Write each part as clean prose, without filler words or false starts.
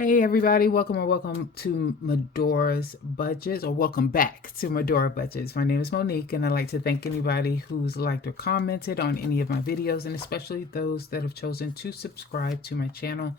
Hey everybody, welcome to Medora's Budgets, or welcome back to Medora Budgets. My name is Monique, and I'd like to thank anybody who's liked or commented on any of my videos, and especially those that have chosen to subscribe to my channel.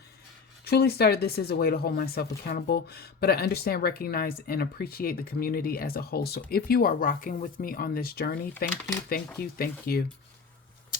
Truly started this as a way to hold myself accountable, but I understand, recognize, and appreciate the community as a whole. So if you are rocking with me on this journey, thank you, thank you, thank you.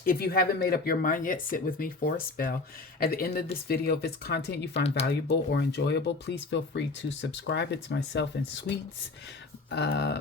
If you haven't made up your mind yet, sit with me for a spell. At the end of this video, if it's content you find valuable or enjoyable, please feel free to subscribe. It's myself and Sweets,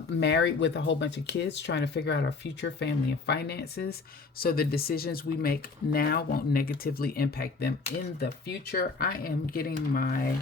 married with a whole bunch of kids, trying to figure out our future, family, and finances, so the decisions we make now won't negatively impact them in the future. I am getting my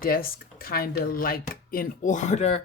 desk kind of like in order.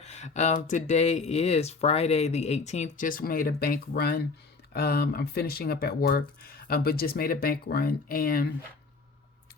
Today is Friday the 18th. Just made a bank run. I'm finishing up at work, but just made a bank run and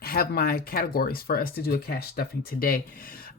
have my categories for us to do a cash stuffing today.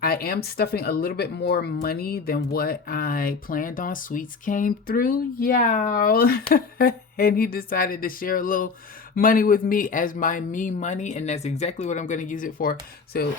I am stuffing a little bit more money than what I planned on. Sweets came through, y'all, and he decided to share a little money with me as my me money, and that's exactly what I'm going to use it for. So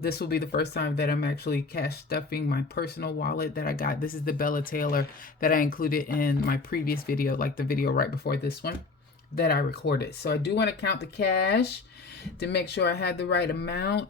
this will be the first time that I'm actually cash stuffing my personal wallet that I got. This is the Bella Taylor that I included in my previous video, like the video right before this one that I recorded. So I do want to count the cash to make sure I had the right amount.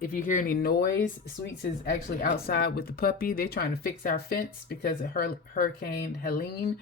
If you hear any noise, Sweets is actually outside with the puppy. They're trying to fix our fence because of Hurricane Helene.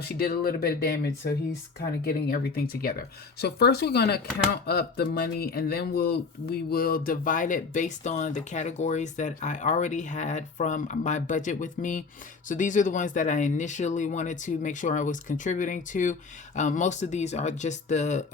She did a little bit of damage, so he's kind of getting everything together. So first we're going to count up the money, and then we will divide it based on the categories that I already had from my budget with me. So these are the ones that I initially wanted to make sure I was contributing to. Most of these are just the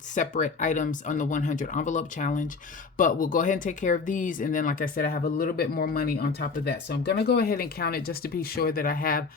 separate items on the 100 envelope challenge, but we'll go ahead and take care of these. And then, like I said, I have a little bit more money on top of that. So I'm going to go ahead and count it just to be sure that I have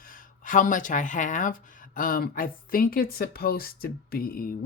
how much I have. I think it's supposed to be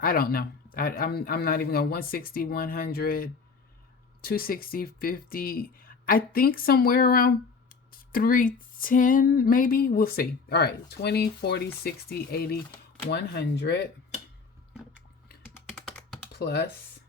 I don't know. I'm not even going 160, 100, 260, 50. I think somewhere around 310 maybe. We'll see. All right, 20, 40, 60, 80, 100 plus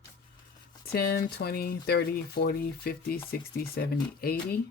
10, 20, 30, 40, 50, 60, 70, 80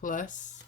plus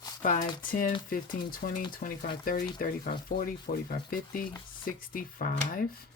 5, 10, 15, 20, 25, 30, 35, 40, 45, 50, 65.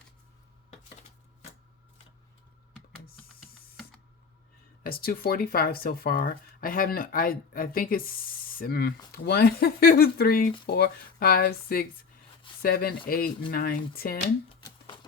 That's 245 so far. I have no, I think it's 1, 2, 3, 4, 5, 6, 7, 8, 9, 10.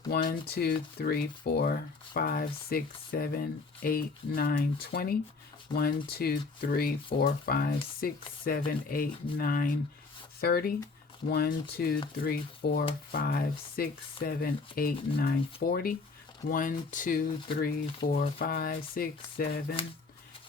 1, 2, 3, 4, 5, 6, 7, 8, 9, 20. 1, 2, 3, 4, 5, 6, 7, 8, 9, 30. 1, 2, 3, 4, 5, 6, 7, 8, 9, 40. 1, 2, 3, 4, 5, 6, 7,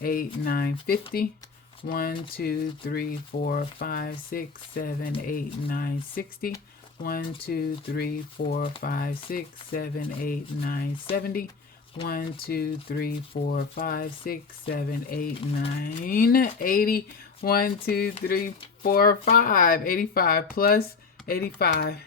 8, 9, 50. 1, 2, 3, 4, 5, 6, 7, 8, 9, 60. 1, 2, 3, 4, 5, 6, 7, 8, 9, 70. 1, 2, 3, 4, 5, 6, 7, 8, 9, 80. 1, 2, 3, 4, 5, 85 plus 85.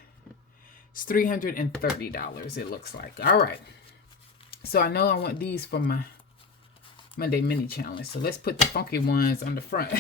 It's $330, it looks like. All right. So I know I want these for my Monday mini challenge. So let's put the funky ones on the front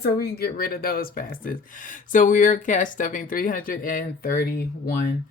so we can get rid of those bastards. So we are cash stuffing $331.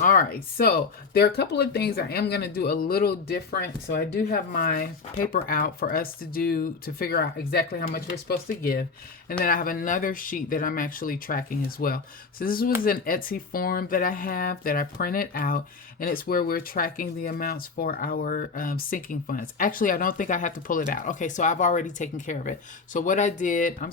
All right, so there are a couple of things I am going to do a little different. So I do have my paper out for us to figure out exactly how much we're supposed to give. And then I have another sheet that I'm actually tracking as well. So this was an Etsy form that I have that I printed out, and it's where we're tracking the amounts for our sinking funds. Actually, I don't think I have to pull it out. Okay, so I've already taken care of it. So what I did, I'm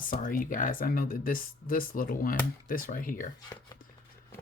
sorry, you guys. I know that this little one, this right here,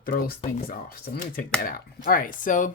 throws things off. So let me take that out. All right, so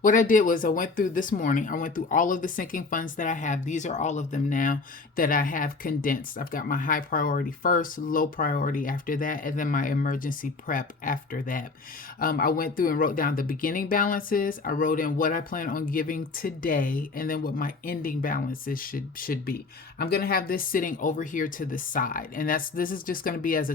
what I did was I went through this morning. I went through all of the sinking funds that I have. These are all of them now that I have condensed. I've got my high priority first, low priority after that, and then my emergency prep after that. I went through and wrote down the beginning balances. I wrote in what I plan on giving today, and then what my ending balances should be. I'm going to have this sitting over here to the side, and this is just going to be as a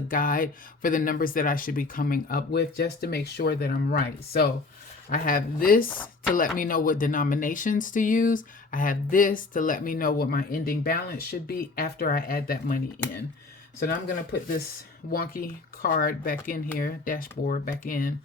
guide for the numbers that I should be coming up with, just to make sure that I'm right. So I have this to let me know what denominations to use. I have this to let me know what my ending balance should be after I add that money in. So now I'm going to put this wonky card back in here, dashboard back in,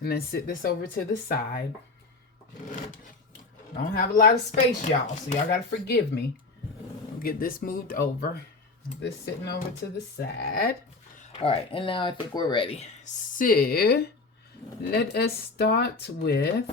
and then sit this over to the side. I don't have a lot of space, y'all, so y'all got to forgive me. I'll get this moved over. This sitting over to the side. All right, and now I think we're ready. So let us start with,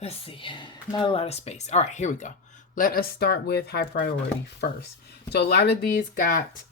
let's see, not a lot of space. All right, here we go. Let us start with high priority first. So a lot of these got,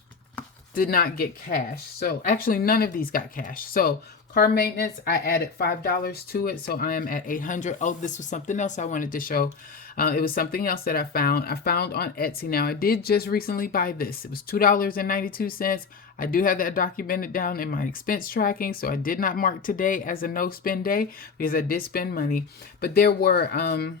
did not get cash. So actually none of these got cash. So car maintenance, I added $5 to it. So I am at $800. Oh, this was something else I wanted to show. It was something else that I found. I found on Etsy. Now I did just recently buy this. It was $2.92. I do have that documented down in my expense tracking. So I did not mark today as a no spend day because I did spend money. But there was an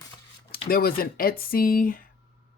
Etsy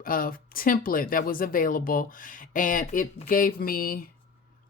template that was available, and it gave me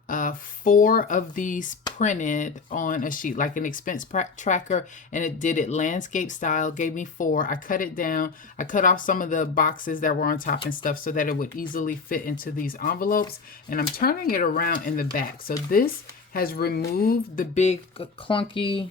4 of these printed on a sheet, like an expense tracker, and it did it landscape style, gave me 4. I cut it down. I cut off some of the boxes that were on top and stuff so that it would easily fit into these envelopes, and I'm turning it around in the back. So this has removed the big clunky,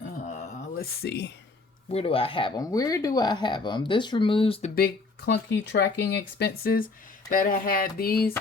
let's see, where do I have them? This removes the big clunky tracking expenses that I had these.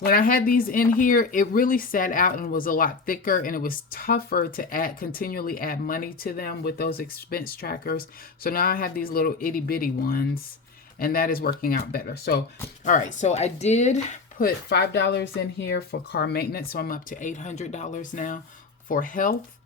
When I had these in here, it really sat out and was a lot thicker, and it was tougher to continually add money to them with those expense trackers. So now I have these little itty bitty ones, and that is working out better. So, all right, so I did put $5 in here for car maintenance, so I'm up to $800 now. For health,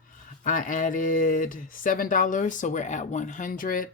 I added $7, so we're at $100.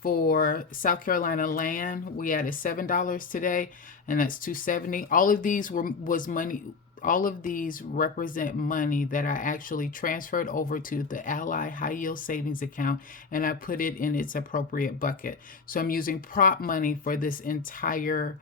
For South Carolina land, we added $7 today, and that's $270. All of these was money. All of these represent money that I actually transferred over to the Ally High Yield Savings Account, and I put it in its appropriate bucket. So I'm using prop money for this entire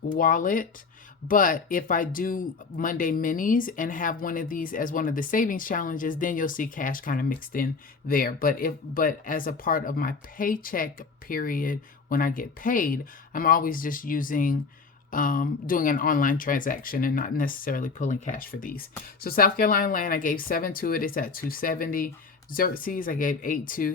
wallet. But if I do Monday minis and have one of these as one of the savings challenges, then you'll see cash kind of mixed in there. But as a part of my paycheck period, when I get paid, I'm always just using, doing an online transaction and not necessarily pulling cash for these. So South Carolina land, I gave 7 to it. It's at $270. Xerxes, I gave 8 to.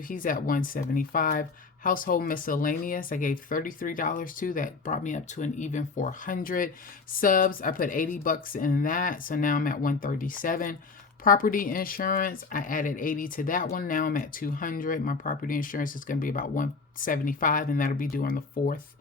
He's at $175. Household miscellaneous, I gave $33 to. That brought me up to an even $400. Subs, I put $80 in that, so now I'm at $137. Property insurance, I added 80 to that one. Now I'm at $200. My property insurance is going to be about $175, and that'll be due on the 4th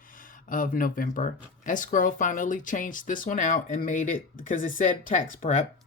of November. Escrow finally changed this one out and made it, because it said tax prep.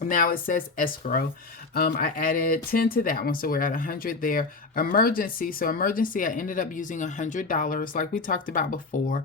Now it says escrow. I added 10 to that one, so we're at 100 there. Emergency, so emergency, I ended up using $100, like we talked about before,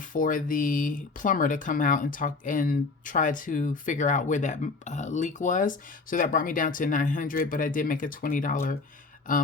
for the plumber to come out and try to figure out where that leak was. So that brought me down to $900, but I did make a $20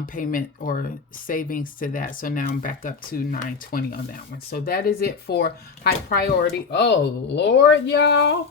payment or savings to that. So now I'm back up to $920 on that one. So that is it for high priority. Oh Lord, y'all.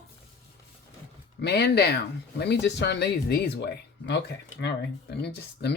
Man down. Let me just turn these way. Okay. All right. Let me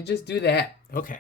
just do that. Okay.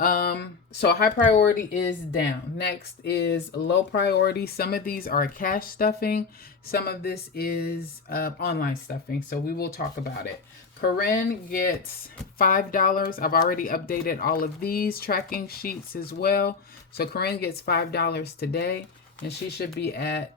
So high priority is down. Next is low priority. Some of these are cash stuffing. Some of this is online stuffing. So we will talk about it. Corinne gets $5. I've already updated all of these tracking sheets as well. So Corinne gets $5 today, and she should be at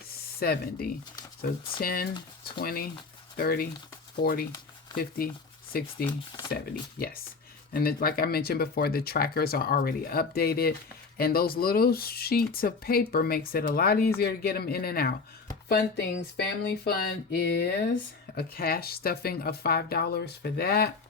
70. So 10, 20, 30, 40, 50, 60, 70. Yes. And then, like I mentioned before, the trackers are already updated. And those little sheets of paper makes it a lot easier to get them in and out. Fun things. Family fun is a cash stuffing of $5 for that.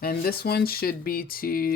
And this one should be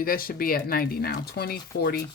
that should be at 90 now. 20, 40,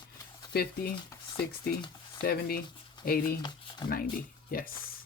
50, 60, 70, 80, 90. Yes.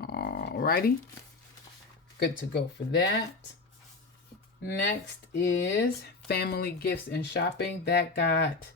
Alrighty. Good to go for that. Next is family gifts and shopping. That got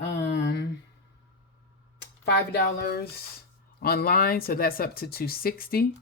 $5 online, so that's up to $260.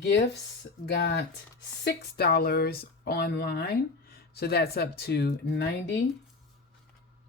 Gifts got $6 online, so that's up to $90.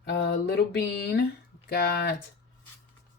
Little Bean got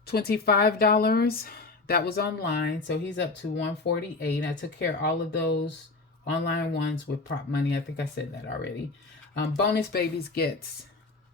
$25. That was online, so he's up to $148. I took care of all of those online ones with prop money. I think I said that already. Bonus Babies gets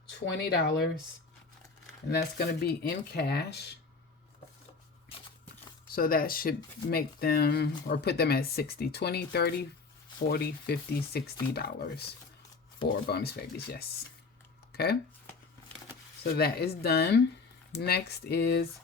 $20, and that's going to be in cash. So that should make them, or put them at 60, 20, 30, 40, 50, $60 for Bonus Babies. Yes. Okay. So that is done. Next is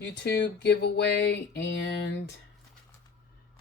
YouTube giveaway, and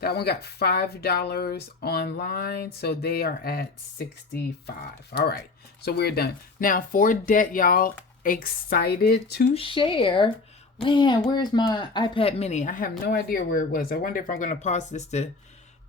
that one got $5 online, so they are at 65. All right, so we're done. Now for debt, y'all, excited to share. Man, where's my iPad mini? I have no idea where it was. I wonder if I'm going to pause this to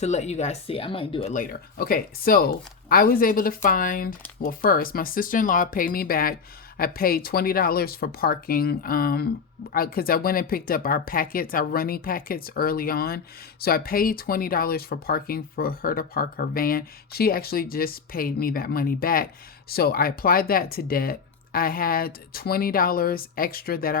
let you guys see. I might do it later. Okay, so I was able to find, well, first, my sister-in-law paid me back. I paid $20 for parking because I went and picked up our packets, our running packets early on. So I paid $20 for parking for her to park her van. She actually just paid me that money back. So I applied that to debt. I had $20 extra that I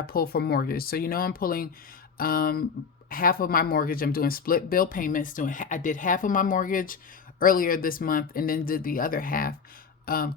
pulled for mortgage. So, you know, I'm pulling half of my mortgage. I'm doing split bill payments. I did half of my mortgage earlier this month and then did the other half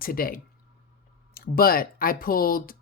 today. But I pulled,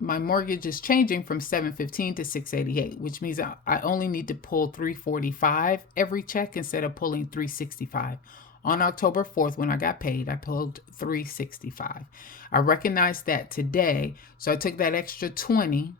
my mortgage is changing from $715 to $688, which means I only need to pull $345 every check instead of pulling $365. On October 4th, when I got paid, I pulled $365. I recognized that today, so I took that extra $20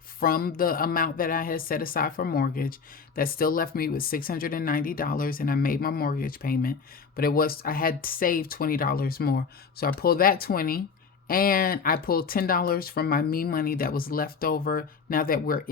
from the amount that I had set aside for mortgage. That still left me with $690, and I made my mortgage payment. But I had saved $20 more, so I pulled that $20. And I pulled $10 from my me money that was left over now that we're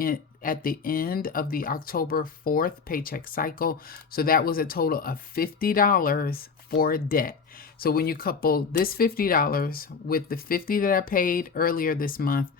at the end of the October 4th paycheck cycle. So that was a total of $50 for debt. So when you couple this $50 with the $50 that I paid earlier this month,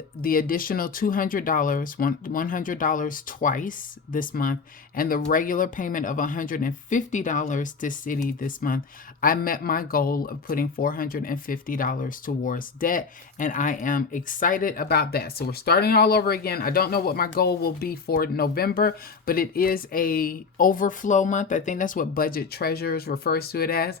the additional $200, $100 twice this month, and the regular payment of $150 to City this month, I met my goal of putting $450 towards debt, and I am excited about that. So we're starting all over again. I don't know what my goal will be for November, but it is a overflow month. I think that's what Budget Treasures refers to it as,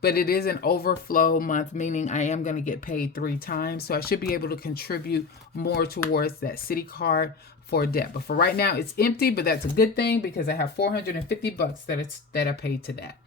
but it is an overflow month, meaning I am going to get paid 3 times. So I should be able to contribute more towards that City card for debt. But for right now, it's empty, but that's a good thing because I have $450 that I paid to that.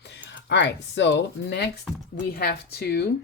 All right, so next we have to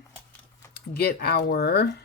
get our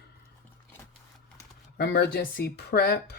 emergency prep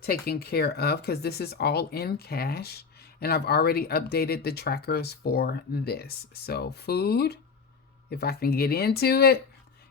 taken care of because this is all in cash, and I've already updated the trackers for this. So food, if I can get into it.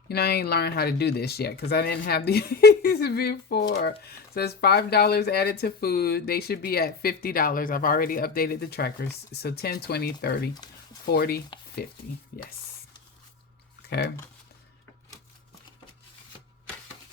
You know, I ain't learned how to do this yet because I didn't have these before. So it's $5 added to food. They should be at $50. I've already updated the trackers. So 10, 20, 30, 40, 50. Yes. Okay.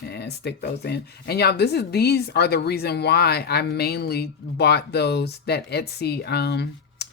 And stick those in. And y'all, these are the reason why I mainly bought that Etsy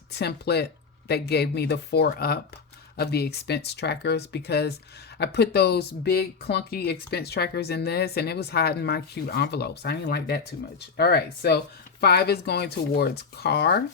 template that gave me the 4-up of the expense trackers, because I put those big clunky expense trackers in this and it was hiding my cute envelopes. I didn't like that too much. All right, so 5 is going towards car.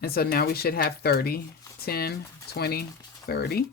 And so now we should have 30, 10, 20, 30.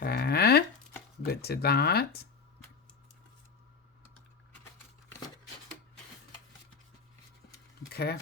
Okay, good to that. Okay.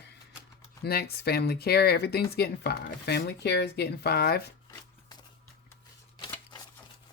Next, family care. Everything's getting 5. Family care is getting 5.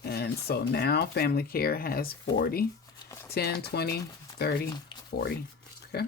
And so now family care has 40. 10, 20, 30, 40. Okay.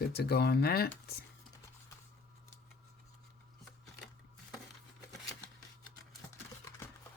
good to go on that.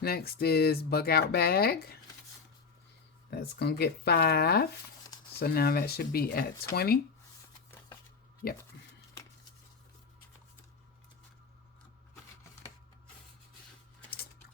Next is bug out bag. That's going to get 5. So now that should be at 20. Yep.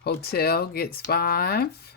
Hotel gets 5.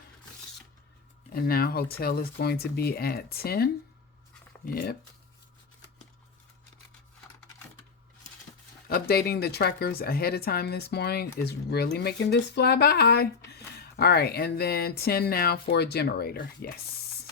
And now hotel is going to be at 10. Yep. Updating the trackers ahead of time this morning is really making this fly by. All right, and then 10 now for a generator. Yes.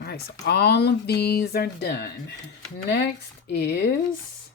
All right, so all of these are done. Next is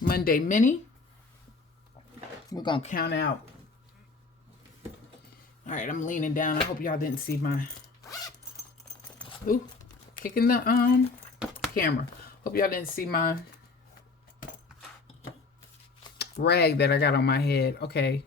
Monday Mini. We're going to count out. All right, I'm leaning down. I hope y'all didn't see my... Ooh, kicking the camera. Hope y'all didn't see my rag that I got on my head. Okay,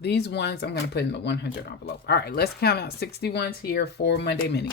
these ones I'm going to put in the 100 envelope. All right, let's count out 60 ones here for Monday Mini.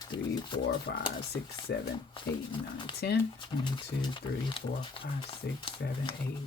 3, 4, 5, 6, 7, 8, 9, 10. 1, 2, 3, 4, 5, 6, 7, 8, 9,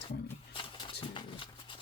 20. 2,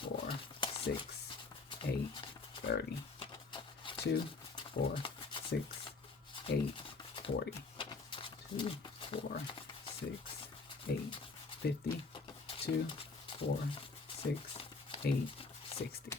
4, 6, 8, 30. 2, 4, 6, 8, 40. 2, 4, 6, 8, 50. 2, 4, 6, 8, 60.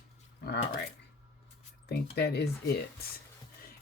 All right. I think that is it.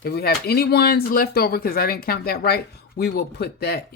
If we have any ones left over, because I didn't count that right, we will put that,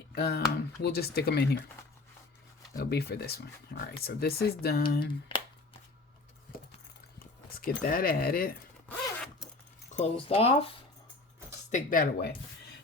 we'll just stick them in here. It'll be for this one. All right, so this is done. Let's get that added. Closed off. Stick that away.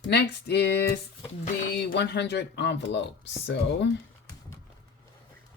Next is the 100 envelopes. So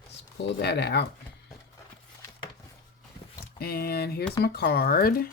let's pull that out. And here's my card.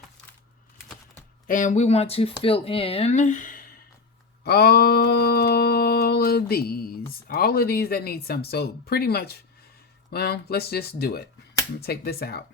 And we want to fill in all of these that need some. So pretty much, well, let's just do it. Let me take this out.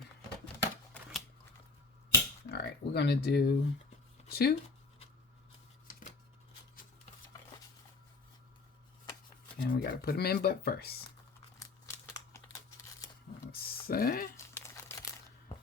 All right, we're going to do 2. And we got to put them in but first. Let's see.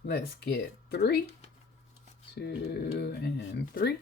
Let's get 3. 2 and 3.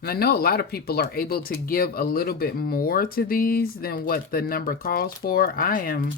And I know a lot of people are able to give a little bit more to these than what the number calls for. I am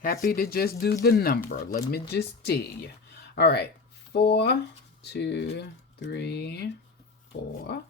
happy to just do the number. Let me just tell you. All right. 4, 2, 3, 4.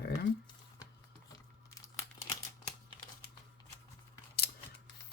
Okay.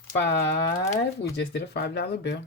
5. We just did a $5 bill.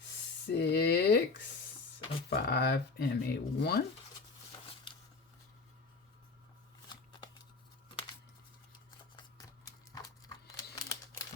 6, a 5, and a 1.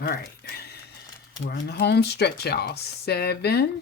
All right. We're on the home stretch, y'all. 7,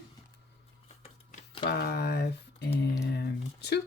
5, and 2.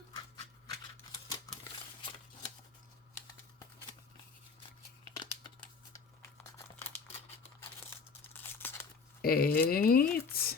8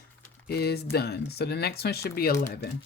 is done. So the next one should be 11.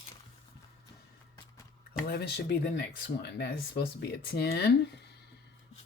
11 should be the next one. That is supposed to be a 10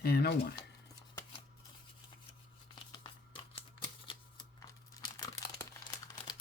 and a 1.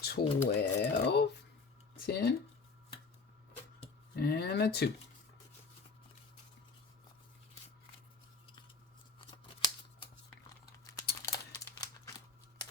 12, 10, and a 2.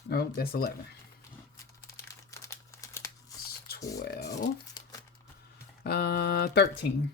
Oh, that's 11. It's 12. 13.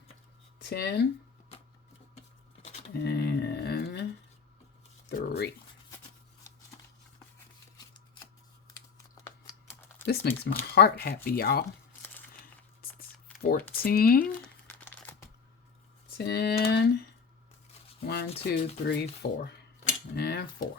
10. And 3. This makes my heart happy, y'all. 14. 10. 1, 2, 3, 4. And 4.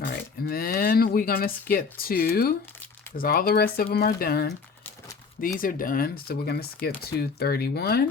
All right, and then we're going to skip 2, because all the rest of them are done. These are done. So we're going to skip to 31.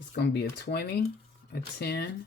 It's going to be a 20, a 10,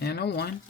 and a 1.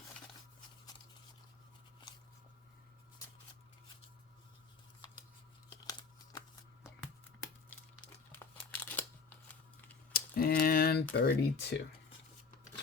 And 32.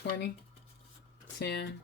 20, 10,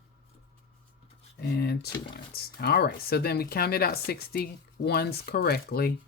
and 2 ones. All right, so then we counted out 60 ones correctly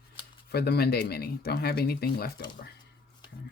for the Monday mini. Don't have anything left over. Okay.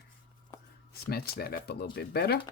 Let's match that up a little bit better.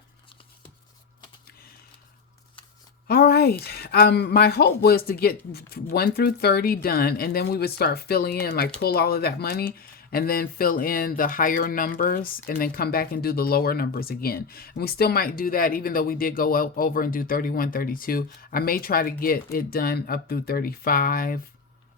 All right, my hope was to get 1 through 30 done, and then we would start filling in, like pull all of that money and then fill in the higher numbers and then come back and do the lower numbers again. And we still might do that even though we did go over and do 31, 32. I may try to get it done up through 35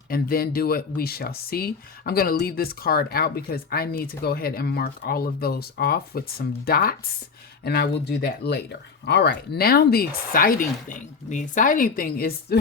and then do it. We shall see. I'm going to leave this card out because I need to go ahead and mark all of those off with some dots, and I will do that later. All right, now the exciting thing. The exciting thing is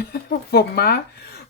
for my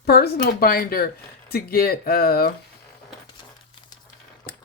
personal binder to get a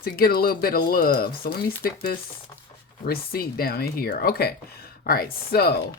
little bit of love. So let me stick this receipt down in here. Okay. All right. So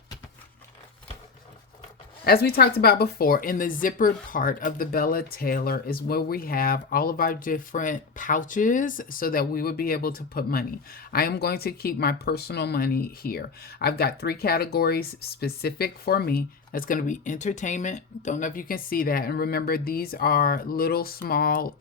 as we talked about before, in the zippered part of the Bella Taylor is where we have all of our different pouches so that we would be able to put money. I am going to keep my personal money here. I've got 3 categories specific for me. That's going to be entertainment. Don't know if you can see that. And remember, these are little small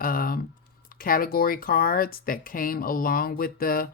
category cards that came along with the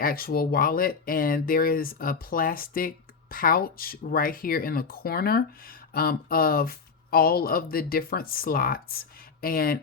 actual wallet, and there is a plastic pouch right here in the corner of all of the different slots, and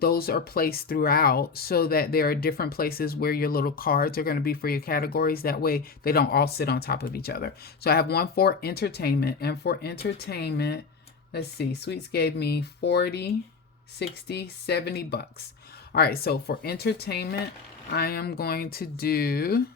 those are placed throughout so that there are different places where your little cards are going to be for your categories. That way they don't all sit on top of each other. So I have one for entertainment, and for entertainment, let's see, Sweets gave me 40, 60, 70 bucks. All right, so for entertainment, I am going to do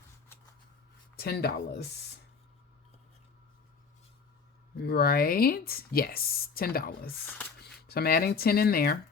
$10. Right? Yes, $10. So I'm adding 10 in there.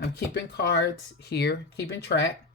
I'm keeping cards here, keeping track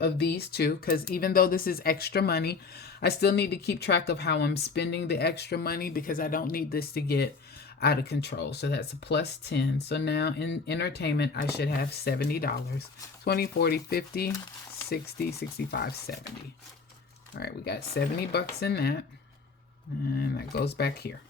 of these two, because even though this is extra money, I still need to keep track of how I'm spending the extra money because I don't need this to get out of control. So that's a plus 10. So now in entertainment, I should have $70. 20, 40, 50, 60, 65, 70. All right, we got 70 bucks in that. And that goes back here.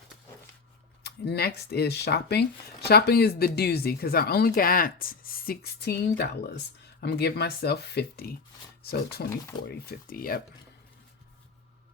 Next is shopping. Shopping is the doozy because I only got $16. I'm gonna give myself 50. So 20, 40, 50, yep.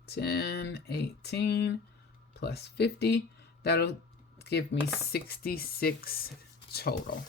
10, 18 plus 50. That'll give me 66 total.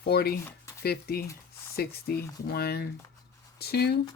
40, 50, 60, 1, 2,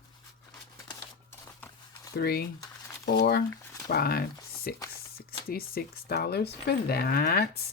3, 4, 5, 6. $66 for that.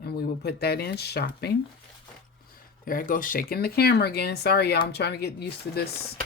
And we will put that in shopping. There I go, shaking the camera again. Sorry, y'all. I'm trying to get used to this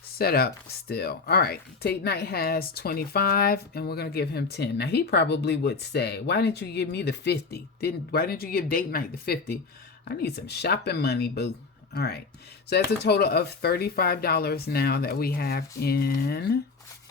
setup still. All right. Date night has 25, and we're going to give him 10. Now, he probably would say, why didn't you give me the 50? Why didn't you give date night the 50? I need some shopping money, boo. All right. So that's a total of $35 now that we have in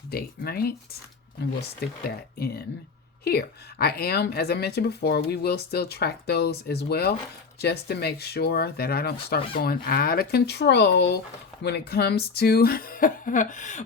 date night. And we'll stick that in here. I am, as I mentioned before, we will still track those as well, just to make sure that I don't start going out of control when it comes to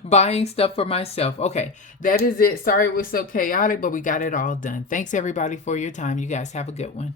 buying stuff for myself. Okay, that is it. Sorry it was so chaotic, but we got it all done. Thanks everybody for your time. You guys have a good one.